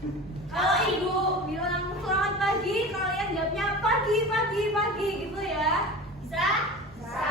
Kalau ibu bilang selamat pagi, kalian jawabnya pagi, pagi, pagi gitu ya. Bisa? Bisa.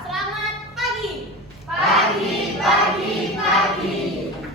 Selamat pagi. Pagi, pagi, pagi.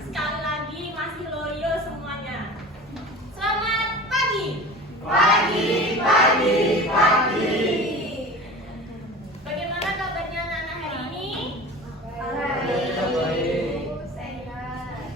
Sekali lagi masih loyo semuanya. Selamat pagi. Pagi, pagi, pagi. Bagaimana kabarnya anak-anak hari ini? Baik. Sehat.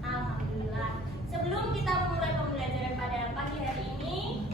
Alhamdulillah. Sebelum kita memulai pembelajaran pada pagi hari ini,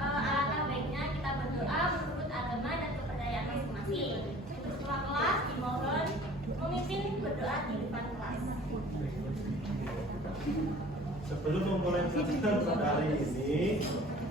alangkah baiknya kita berdoa menurut agama dan kepercayaan masing-masing. Untuk ketua kelas dimohon memimpin berdoa di depan kelas. Sebelum memulai pelajaran pada hari ini,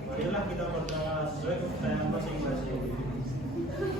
marilah kita berdoa sesuai kepercayaan masing-masing.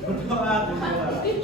Berdoa dimulai.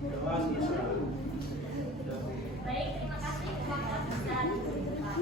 Doa selesai. Baik, terima kasih ketua kelas bisa dipersilakan.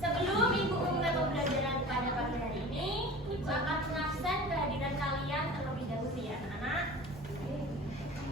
Sebelum ibu memulai pembelajaran pada pagi hari ini, ibu akan mengabsen kehadiran kalian terlebih dahulu ya anak-anak.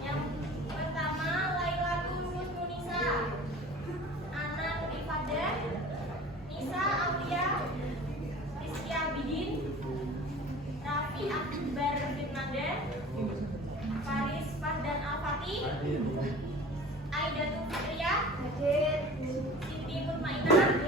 Yang pertama, Lailatul Nisa, Ana Nurifadah, Nisa Aulia, Rizky Abidin, Raffi Akbar bin Nada, Faris Fahdan Al-Fatih, Aidatul Fitriyah, Siti Nurmainah,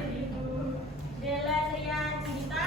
Dela Trian Judita,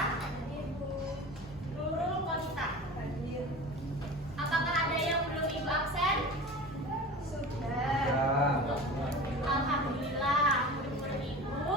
Nurul Konita. Apakah ada yang belum ibu absen? Sudah. Alhamdulillah, menurut ibu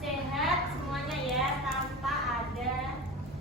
sehat semuanya ya, tanpa ada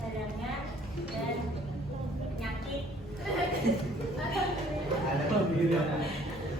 cadangan dan penyakit.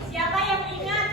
Siapa yang ingat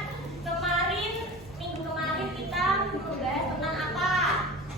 minggu kemarin kita membahas tentang apa?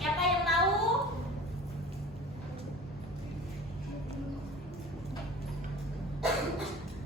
Siapa yang tahu?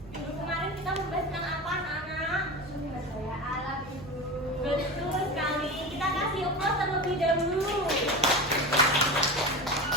Minggu kemarin kita membahas tentang apa, anak-anak? Sumber daya alam, Ibu. Betul sekali. Kita kasih upload terlebih dahulu.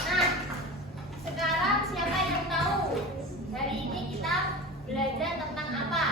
Nah, sekarang siapa yang tahu? Hari ini kita belajar tentang apa?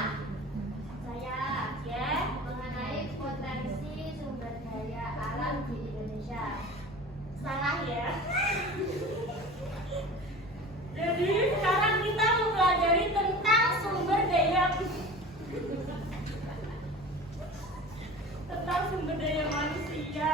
Saya, ya, mengenai potensi sumber daya alam di Indonesia. Salah ya. Jadi sekarang kita mempelajari tentang sumber daya manusia.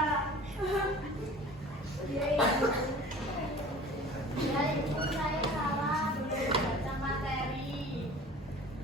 Ya ibu, saya salah belum baca materi.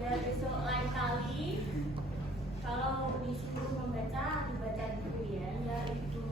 Ya besok lain kali kalau disuruh membaca dibaca dulu ya. Ya ibu.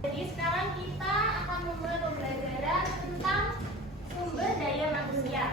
Jadi sekarang kita akan memulai pembelajaran tentang sumber daya manusia.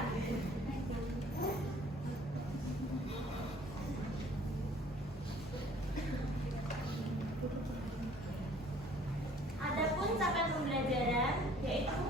Adapun capaian pembelajaran yaitu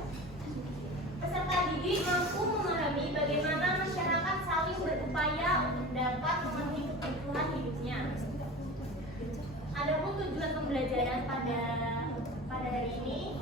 peserta didik mampu memahami bagaimana masyarakat saling berupaya untuk dapat memenuhi kebutuhan hidupnya. Adapun tujuan pembelajaran pada hari ini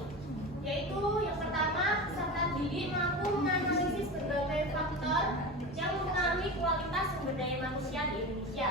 yaitu yang pertama, peserta didik mampu menganalisis berbagai faktor yang mempengaruhi kualitas sumber daya manusia di Indonesia.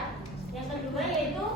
Yang kedua yaitu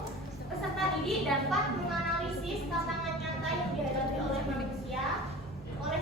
peserta didik dapat menganalisis tantangan nyata yang dihadapi oleh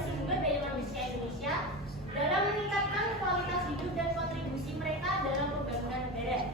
sumber daya manusia Indonesia dalam meningkatkan kualitas hidup dan kontribusi mereka dalam pembangunan negara.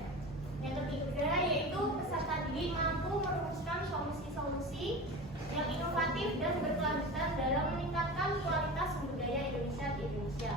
Yang ketiga yaitu peserta didik mampu merumuskan solusi-solusi yang inovatif dan berkelanjutan dalam meningkatkan kualitas sumber daya Indonesia di Indonesia.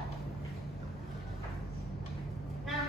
Nah,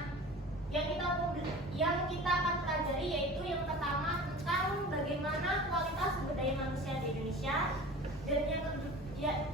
yang kita akan pelajari yaitu yang pertama tentang bagaimana kualitas sumber daya manusia di Indonesia,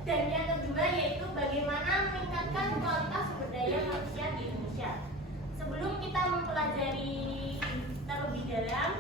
dan yang kedua yaitu bagaimana meningkatkan kualitas sumber daya manusia di Indonesia. Sebelum kita mempelajari terlebih dalam,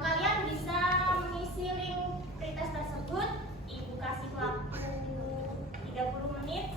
kalian bisa mengisi link pretest tersebut. Ibu kasih waktu 30 menit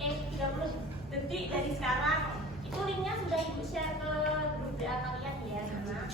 30 detik dari sekarang. Itu linknya sudah ibu share ke grup WA kalian ya, anak.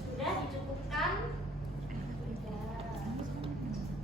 Sudah dicukupkan?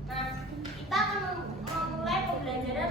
Nah, kita akan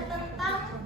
tentang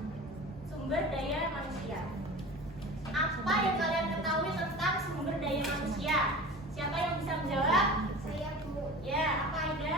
sumber daya manusia. Apa yang kalian ketahui tentang sumber daya manusia? Siapa yang bisa menjawab? Saya Bu. Ya, apa Aida?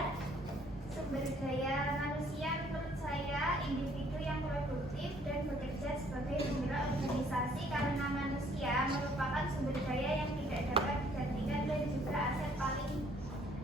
Sumber daya manusia menurut saya individu yang produktif dan bekerja sebagai penggerak organisasi karena manusia merupakan sumber daya yang tidak dapat digantikan dan juga aset paling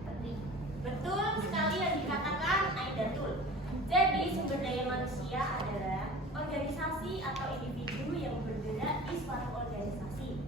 penting. Betul sekali yang dikatakan Aida Tul. Jadi sumber daya manusia adalah organisasi atau individu yang bergerak di suatu organisasi.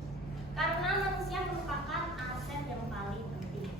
Karena manusia merupakan aset yang paling penting.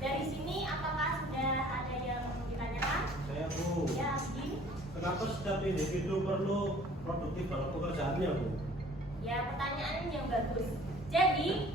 Dari sini apakah sudah ada yang ditanyakan? Saya Bu. Ya, Abdi. Kenapa setiap individu perlu produktif dalam pekerjaannya Bu? Ya, pertanyaan yang bagus. Jadi,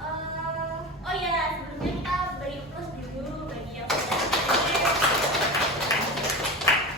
oh ya, sebelumnya kita beri plus dulu bagi yang sudah.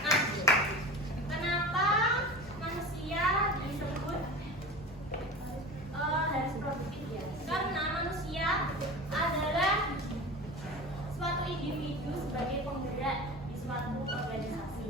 Nah, kenapa manusia disebut harus produktif ya? Karena manusia adalah suatu individu sebagai penggerak di suatu organisasi.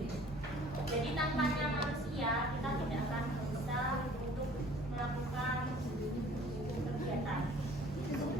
Jadi tanpanya manusia kita tidak akan bisa untuk melakukan kegiatan.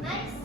Next.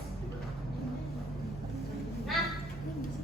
Nah,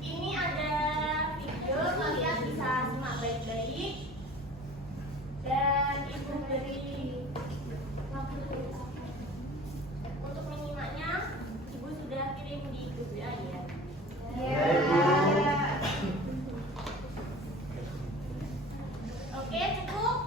ini ada video, kalian bisa simak baik-baik. Dan ibu beri waktu untuk menyimaknya. Ibu sudah kirim di grup WA ya. Oke, cukup.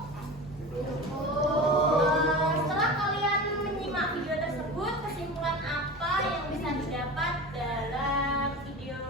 Setelah kalian menyimak video tersebut, kesimpulan apa yang bisa didapat dalam video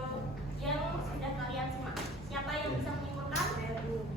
yang sudah kalian simak? Siapa yang bisa menyimpulkan?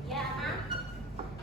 Ya, Ana.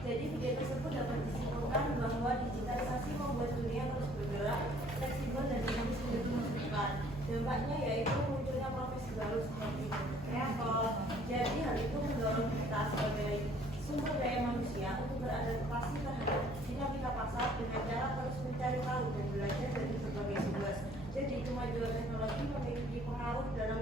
Jadi video tersebut dapat disimpulkan bahwa digitalisasi membuat dunia terus bergerak, fleksibel dan dinamis menjadi menentukan. Dampaknya yaitu munculnya profesi baru seperti kreator. Jadi hal itu mendorong kita sebagai sumber daya manusia untuk beradaptasi terhadap dinamika pasar dengan cara terus mencari tahu dan belajar dari berbagai sumber. Jadi kemajuan teknologi memiliki pengaruh dalam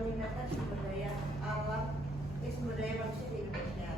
meningkatkan sumber daya manusia di Indonesia.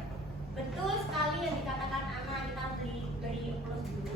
Betul sekali yang dikatakan Ana, kita beri plus dulu.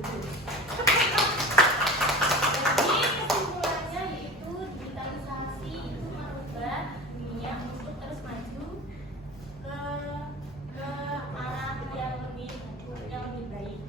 Jadi kesimpulannya yaitu digitalisasi itu merubah dunia untuk terus maju ke arah yang lebih baik.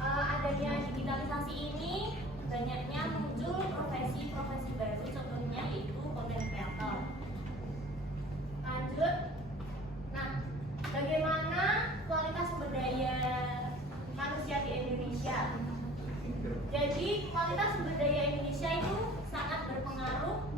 Adanya digitalisasi ini banyaknya muncul profesi-profesi baru, contohnya itu content creator. Lanjut. Nah, bagaimana kualitas sumber daya manusia di Indonesia? Jadi, kualitas sumber daya Indonesia itu sangat berpengaruh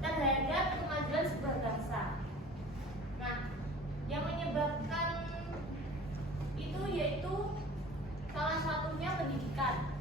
terhadap kemajuan sebuah bangsa. Nah, yang menyebabkan itu yaitu salah satunya pendidikan.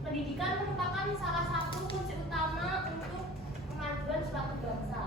Pendidikan merupakan salah satu kunci utama untuk kemajuan suatu bangsa.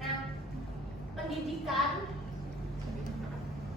Nah, pendidikan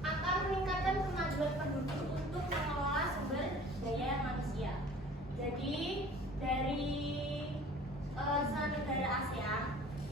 akan meningkatkan kemajuan penduduk untuk mengelola sumber daya manusia. Jadi dari se-negara ASEAN,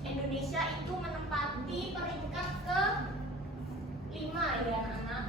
Indonesia itu menempati peringkat ke-5 ya anak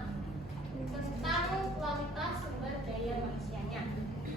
tentang kualitas sumber daya manusianya.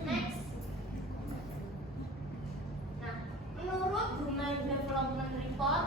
Next. Nah, menurut Human Development Report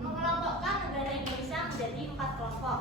mengelompokkan negara Indonesia menjadi 4 kelompok.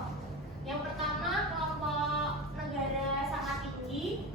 Yang pertama, kelompok negara sangat tinggi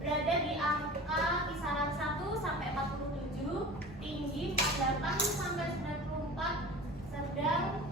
berada di angka kisaran 1 sampai 47, tinggi 48 sampai 94, sedang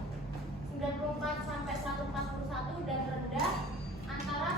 94 sampai 141 dan rendah antara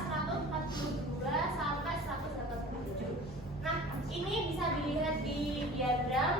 142 sampai 187. Nah, ini bisa dilihat di diagram.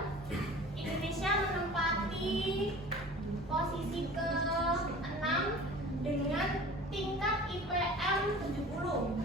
Indonesia menempati posisi ke-6 dengan tingkat IPM 70.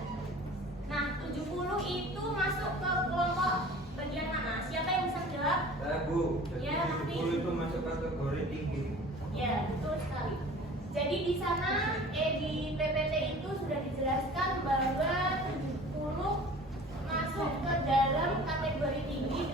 Nah, 70 itu masuk ke kelompok bagian mana? Siapa yang bisa menjawab? Saya Bu, Ya, jadi Hafiz. 10 itu masuk kategori tinggi. Ya, betul sekali. Jadi di sana di PPT itu sudah dijelaskan bahwa 70 masuk ke dalam kategori tinggi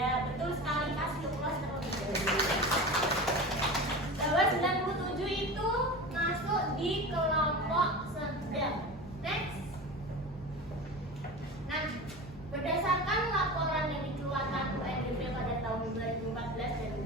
Ya, betul sekali, kasih ulas terlebih dahulu. Bahwa 97 itu masuk di kelompok sedang. Next. Nah, berdasarkan laporan yang dikeluarkan UNDP pada tahun 2014 dan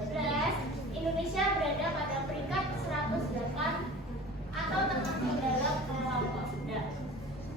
2013, Indonesia berada pada peringkat 108 atau termasuk dalam kelompok sedang.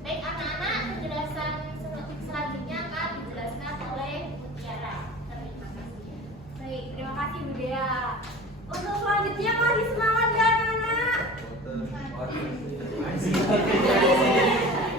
Baik anak-anak, penjelasan selanjutnya akan dijelaskan oleh Mutiara. Terima kasih. Baik, terima kasih Bu Dea. Untuk selanjutnya masih semangat gak anak-anak?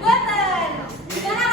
Boten. Karena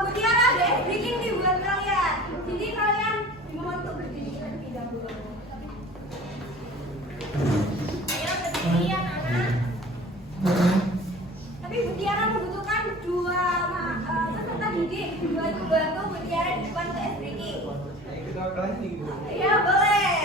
Bu Tiara ada breaking nih buat kalian. Jadi kalian dimohon untuk berdiri terlebih dahulu. Ayo berdiri anak-anak. Tapi Bu Tiara membutuhkan dua peserta didik, dua pembantu Bu Tiara di depan untuk breaking. Kita kelas Iya boleh.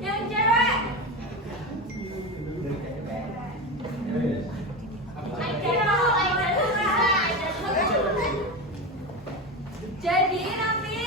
Yang cewek. Jadi nanti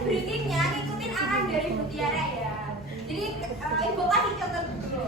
breakingnya ngikutin arahan dari Bu Tiara ya. Jadi ibu kasih contoh dulu.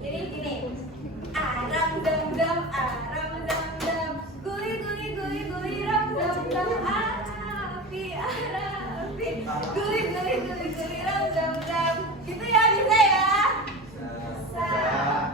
Jadi gini. Aram dam dam, guli guli guli guli ram dam dam, api arapi, guli guli guli guli ram dam dam. Gitu ya, bisa ya?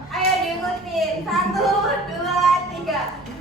Ayo diikutin. 1, 2, 3.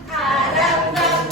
Aram dam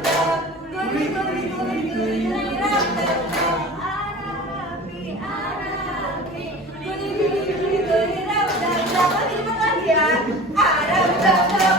dam, guli guli guli guli ram dam dam, arapi arapi, guli guli guli guli ram dam dam. Lebih cepat lagi ya. Aram dam dam,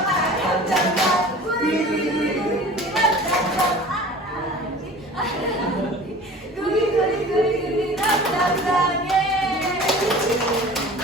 guli guli guli guli ram dam dam, arapi arapi, guli guli guli guli ram dam dam.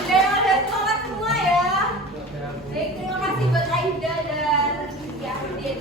Udah semangat semua ya. Baik, terima kasih buat Aida dan Yasin.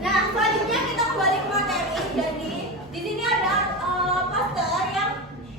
Nah, selanjutnya kita kembali ke materi. Jadi, di sini ada poster yang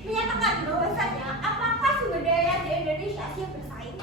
menyatakan bahwasanya apakah sumber daya di Indonesia siap bersaing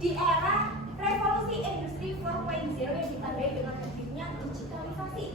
di era revolusi industri 4.0 yang ditandai dengan terjadinya digitalisasi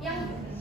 yang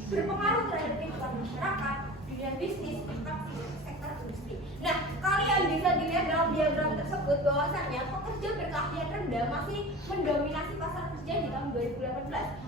berpengaruh terhadap kehidupan masyarakat, dunia bisnis, bahkan sektor industri. Nah, kalian bisa dilihat dalam diagram tersebut bahwasanya pekerja berkeahlian rendah masih mendominasi pasar kerja di tahun 2018.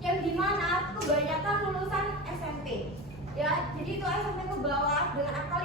Yang dimana kebanyakan lulusan SMP ya, jadi itu SMP ke bawah dengan angka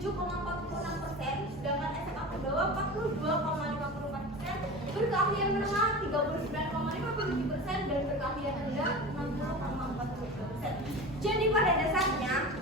57,46%, sedangkan SMA ke bawah 42,54%, berkeahlian menengah 39,57% dan berkeahlian rendah 60,43%. Jadi pada dasarnya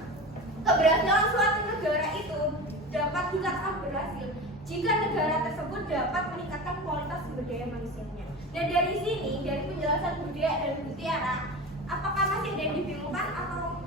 keberhasilan suatu negara itu dapat dikatakan berhasil jika negara tersebut dapat meningkatkan kualitas sumber daya manusianya. Nah, dari sini, dari penjelasan Bu Dea dan Bu Tiara, apakah masih ada yang dibingungkan atau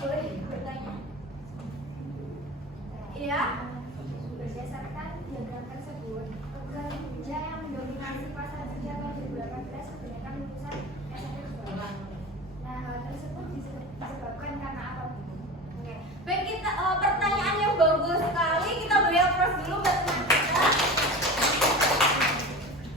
boleh bertanya? Iya? Berdasarkan diagram tersebut, pekerja yang mendominasi pasar kerja tahun 2018 kebanyakan lulusan SMP ke bawah. Nah, hal tersebut disebabkan karena apa? Oke. Baik, kita pertanyaan yang bagus sekali. Kita beri aplaus dulu buat teman kita.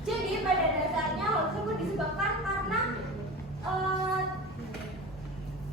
Jadi pada dasarnya hal tersebut disebabkan karena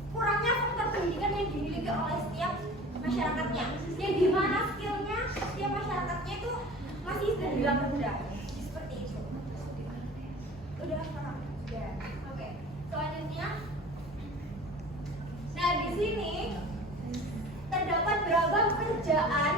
kurangnya faktor pendidikan yang dimiliki oleh setiap masyarakatnya, yang dimana skillnya setiap masyarakatnya itu masih terbilang rendah, seperti itu. Udah sekarang? Ya. Oke. Selanjutnya, nah di sini terdapat beragam pekerjaan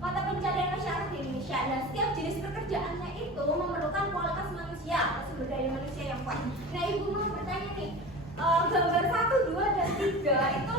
mata pencarian masyarakat di Indonesia. Nah, setiap jenis pekerjaannya itu memerlukan kualitas manusia atau sumber daya manusia yang kuat. Nah, Ibu mau bertanya nih, gambar 1, 2, dan 3 itu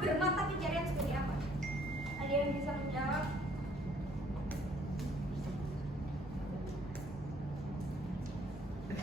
bermata pencarian seperti apa? Ada yang bisa menjawab?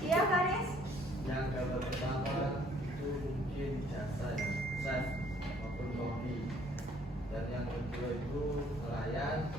Iya, Karis? Yang gambar pertama itu mungkin jasa ya, chef maupun kopi. Dan yang kedua itu nelayan,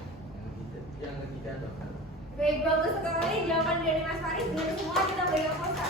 yang ketiga dokter. Baik, bagus sekali jawaban dari Mas Faris. Benar semua, kita beri aplaus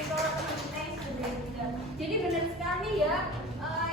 untuk teman kita yang sudah tidak. Jadi benar sekali ya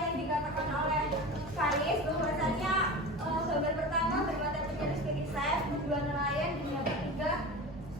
yang dikatakan oleh Faris bahwasanya gambar pertama bermata pencarian sebagai chef, kedua nelayan, dan yang ketiga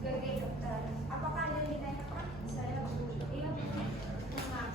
sebagai dokter. Apakah ada yang ditanyakan? Saya iya. Nah,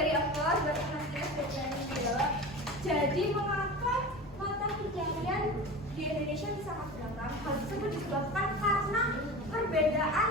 dari aku sebagai Mas Belajar. Jadi mengapa mata pencarian di Indonesia ini sangat beragam? Hal tersebut disebabkan karena perbedaan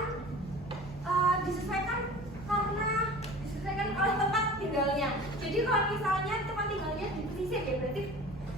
disesuaikan oleh tempat tinggalnya. Jadi kalau misalnya tempat tinggalnya di pesisir ya berarti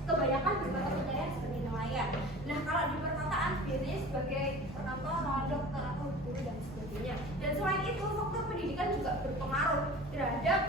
kebanyakan bermata pencarian sebagai nelayan. Nah kalau di perkotaan biasanya sebagai perkantoran, dokter atau guru dan sebagainya. Dan selain itu faktor pendidikan juga berpengaruh terhadap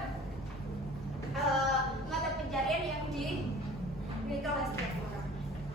mata pencarian yang dimiliki oleh setiap orang.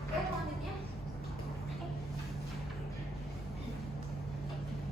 Oke, selanjutnya.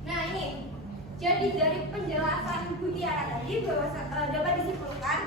Nah ini, jadi dari penjelasan Bu Tiara tadi bahwa dapat disimpulkan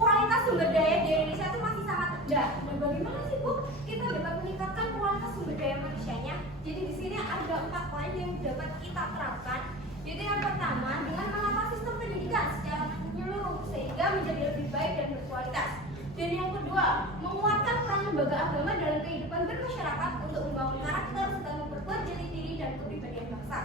kualitas sumber daya di Indonesia itu masih sangat rendah. Nah bagaimana sih Bu kita dapat meningkatkan kualitas sumber daya manusianya? Jadi di sini ada 4 poin yang dapat kita terapkan. Yaitu yang pertama dengan menata sistem pendidikan secara menyeluruh sehingga menjadi lebih baik dan berkualitas. Dan yang kedua, menguatkan peran lembaga agama dalam kehidupan bermasyarakat untuk membangun karakter serta memperkuat jati diri dan kepribadian bangsa.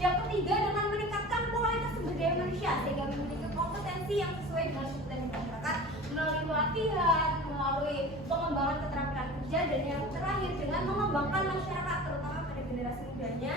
Yang ketiga, dengan meningkatkan kualitas sumber daya manusia sehingga memiliki kompetensi yang sesuai dengan kebutuhan masyarakat melalui pelatihan, melalui pengembangan keterampilan kerja, dan yang terakhir dengan mengembangkan masyarakat terutama pada generasi mudanya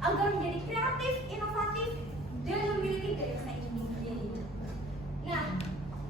agar menjadi kreatif, inovatif, dan memiliki daya saing tinggi. Nah,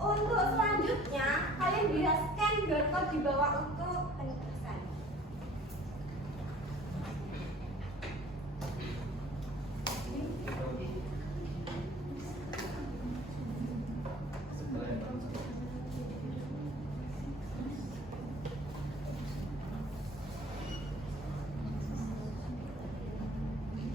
untuk selanjutnya kalian bisa scan barcode di bawah untuk penugasan.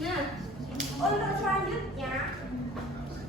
Nah, untuk selanjutnya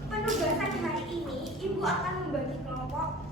penugasan hari ini Ibu akan membagi kelompok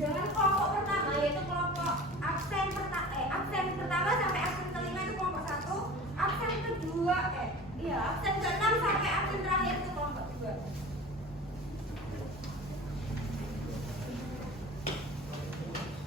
dengan kelompok pertama yaitu kelompok absen pertama sampai absen kelima itu kelompok 1, absen kedua absen ke-6 sampai absen terakhir itu kelompok 2.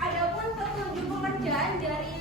Adapun petunjuk pengerjaan dari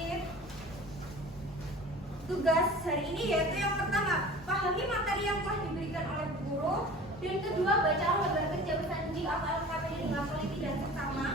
tugas hari ini yaitu yang pertama, pahami materi yang telah diberikan oleh guru, dan kedua, bacalah lembar kerja bertanding atau LKPD dengan teliti dan seksama.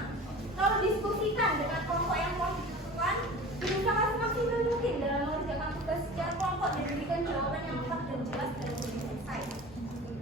Lalu diskusikan dengan kelompok yang telah ditentukan, berusaha semaksimal mungkin dalam mengerjakan tugas secara kelompok dan berikan jawaban yang lengkap dan jelas dalam selesai.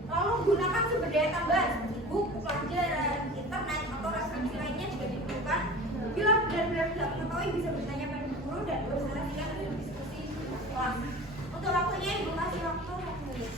Lalu gunakan sumber daya tambahan seperti buku, pelajaran, internet atau referensi lainnya jika diperlukan. Bila benar-benar tidak mengetahui bisa bertanya pada guru dan berkoordinasikan dengan diskusi kelas. Untuk waktunya Ibu kasih waktu 1 menit.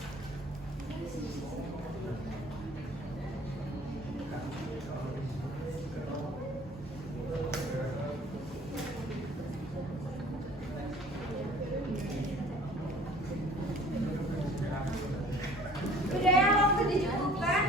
Sudah yang waktu dijemputkan.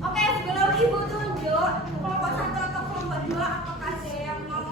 Oke, sebelum Ibu tunjuk kelompok 1 atau kelompok 2, apakah ada yang mau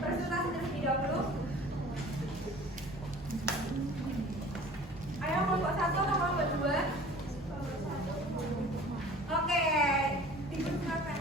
presentasi terlebih dahulu? Ayo kelompok 1 atau kelompok 2? Oke, dipersilakan.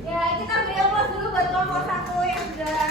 Ya, kita beri aplaus dulu buat kelompok 1 yang sudah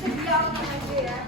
sedia untuk maju ya.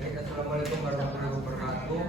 Baik, assalamualaikum warahmatullahi wabarakatuh.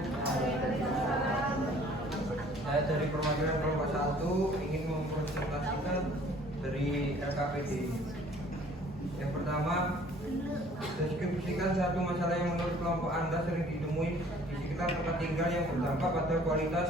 Saya dari perwakilan kelompok 1 ingin mempresentasikan dari LKPD. Yang pertama, deskripsikan satu masalah yang menurut kelompok Anda sering ditemui di sekitar tempat tinggal yang berdampak pada kualitas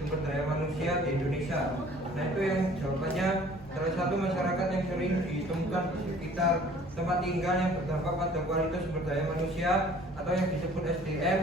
sumber daya manusia di Indonesia. Nah itu yang jawabannya, salah satu masyarakat yang sering ditemukan di sekitar tempat tinggal yang berdampak pada kualitas sumber daya manusia atau yang disebut SDM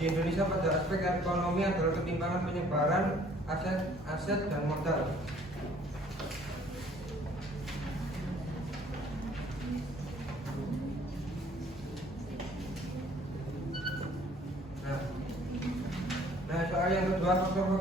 di Indonesia pada aspek ekonomi adalah ketimpangan penyebaran aset dan modal.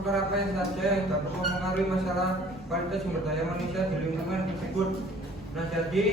faktor apa yang saja yang dapat mempengaruhi masalah kualitas sumber daya manusia di lingkungan tersebut. Nah, jadi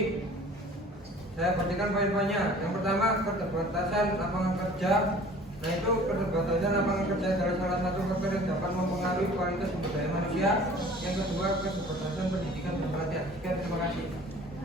saya bacakan poin-poinnya. Yang pertama, keterbatasan lapangan kerja. Nah, itu keterbatasan lapangan kerja adalah salah satu faktor yang dapat mempengaruhi kualitas sumber daya manusia. Yang kedua, keterbatasan pendidikan dan pelatihan. Sekian, terima kasih.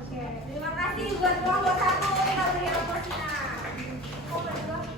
Oke, terima kasih buat kelompok 1. Kita beri aplausnya. Kelompok 2.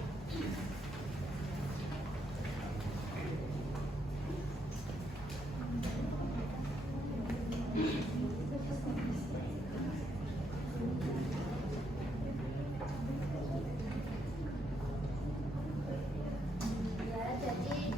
Ya, jadi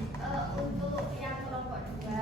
untuk yang kelompok 2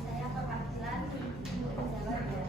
saya perwakilan untuk menjawab ya.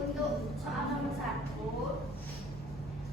Untuk soal nomor 1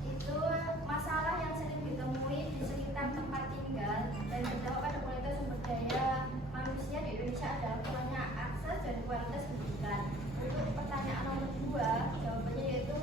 itu masalah yang sering ditemui di sekitar tempat tinggal dan berdampak pada kualitas sumber daya manusia di Indonesia adalah kurangnya akses dan kualitas pendidikan. Untuk pertanyaan nomor 2 jawabannya yaitu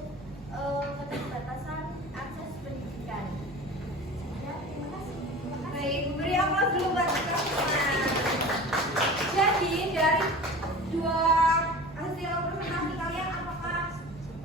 keterbatasan akses pendidikan. Ya, terima kasih. Baik, beri aplaus dulu buat kita semua. Jadi dari dua hasil presentasi kalian, apakah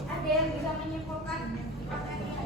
ada yang bisa menyimpulkan materinya?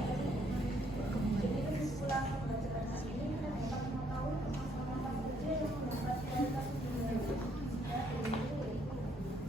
Jadi kesimpulan pembelajaran hari ini kita dapat mengetahui masalah kerja yang mendapat kualitas pendidikan yaitu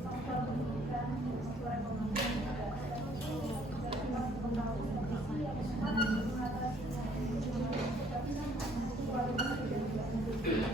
faktor pendidikan, faktor ekonomi, dan mengetahui kondisi yang tepat untuk mengatasi kualitas pendidikan.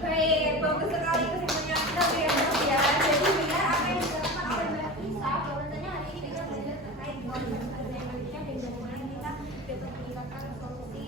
Baik, bagus sekali kesimpulannya. Kita beri aplaus ya. Jadi benar apa yang dikatakan oleh Mbak Lisa, bahwasanya hari ini kita belajar terkait kualitas sumber daya manusia dan bagaimana kita dapat meningkatkan solusi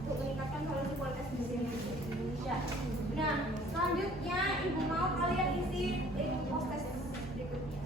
untuk meningkatkan solusi kualitas sumber daya manusia di Indonesia. Nah, selanjutnya Ibu mau kalian isi post-test berikutnya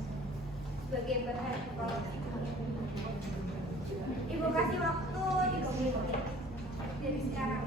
sebagai bahan evaluasi. Ibu kasih waktu 3 menit dari sekarang.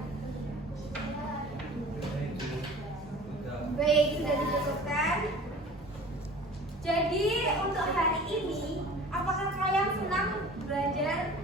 Baik, sudah dicukupkan. Jadi untuk hari ini, apakah kalian senang belajar?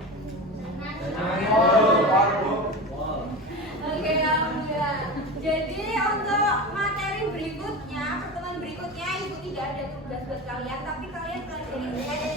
Oke, alhamdulillah. Jadi untuk materi berikutnya, pertemuan berikutnya Ibu tidak ada tugas buat kalian, tapi kalian pelajari belajar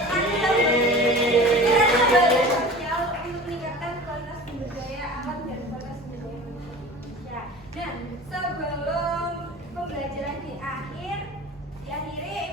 sosial untuk meningkatkan kualitas sumber daya alam dan kualitas sumber daya manusia. Dan sebelum pembelajaran diakhiri,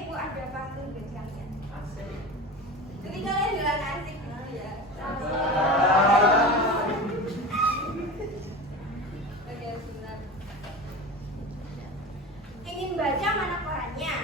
Ibu ada pantun buat kalian. Jadi kalian bilang asik ya. Oke, sebentar. Ingin baca mana korannya?